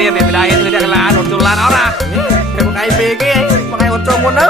គ្នាវាមិនដែរធ្វើតែកន្លានរត់ចូលឡានអត់ណាតែមួយថ្ងៃពីរគេមួយថ្ងៃរត់ចូលមុនទៅ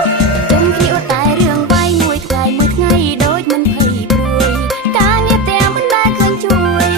ជុំគ្នាតែរឿងវាយមួយថ្ងៃដូចមិនភ័យព្រួយការងារទាំងមិនដែលឃើញជួយ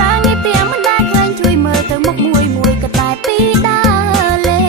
ការងារទាំងមិនដែលឃើញជួយមើលទៅមុខមួយក៏តែពីដើរលេ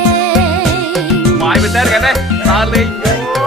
ងបាយមែនតើកែនេះដើរលេង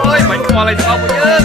អូយមិនខ្វល់អីស្អប់យើង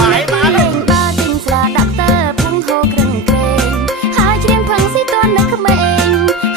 បាយបានលេងដើរទិញស្រាដាក់តើផឹងហូរក្រឹងក្រែងហើយច្រៀងផឹងស៊ីតន់នៅក្មេង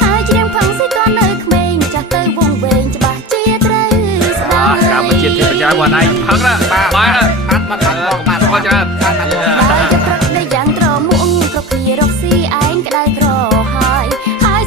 ហើយច្រៀងផឹងស៊ីតន់នៅក្មេងចាស់ទៅវងវែងច្បាស់ជាត្រូវស្ដាប់កម្មវិធីជាប្រចាំวันไหนផឹងណាបាយណាបាត់មកច្រើនតែព្រឹកได้យ៉ាងត្រមួងគ្រប់គ្នារកស៊ីឯងក្តៅក្រហើយ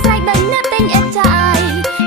ស្រែកដេញអ្នកទិញអេតចាយ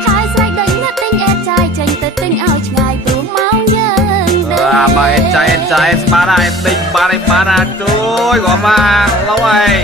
ហើយស្រែកដេញអ្នកទិញអេតចាយចេញទៅទិញឲ្យឆ្ងាយព្រោះមកយើងដើរបើអេតចាយស្មារតីដេញបានឯបានណាជួយក៏មកឡូវហើយ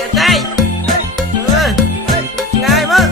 អេតចាយឆ្ងាយមើល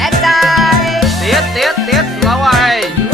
អេតចាយទៀតឡូវហើយ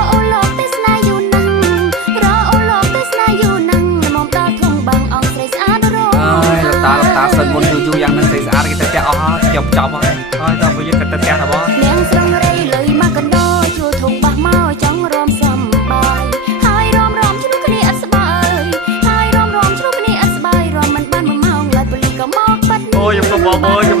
សិនមុនយូរយ៉ាងនឹងស្អីស្អាតគេទៅផ្ទះអស់ខ្ញុំចប់ហើយតើពួកយើងគិតទៅផ្ទះថាបងនាងស្រងរៃលុយមកកណ្ដោជួលធុងបះមកចង់រំសំបាយហើយរំជ្រុះគ្នាអត់ស្បាយហើយរំជ្រុះគ្នាអត់ស្បាយរំមិនបាន1ម៉ោងឡើយប៉ូលីសក៏មកបាត់អូខ្ញុំក៏បងខ្ញុំ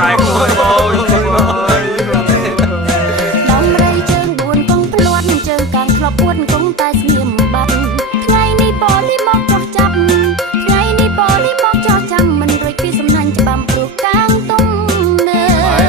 ខាយគួយបងដំរីជើង4ពងភ្លាត់ជើងកាងធ្លាប់ពួតគង់តែស្ងៀមបាត់ថ្ងៃនេះប៉ូលីសមកចោះចាប់ថ្ងៃនេះប៉ូលីសមកចោះចាំមិនរួចពីសំណាញ់ច្បាំព្រោះកាងទុំនៅ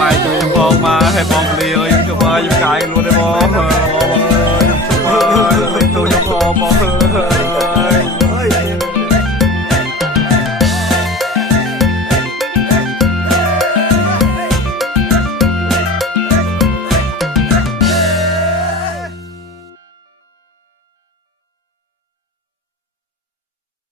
បាយជួយបងមកឲ្យបងលីអើយខ្ញុំកាយខ្លួនទេបងខ្ញុំជួយបងអើយ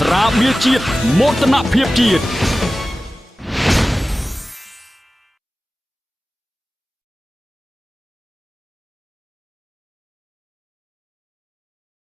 ស្រាបៀរជាតិមោទនភាពជាតិ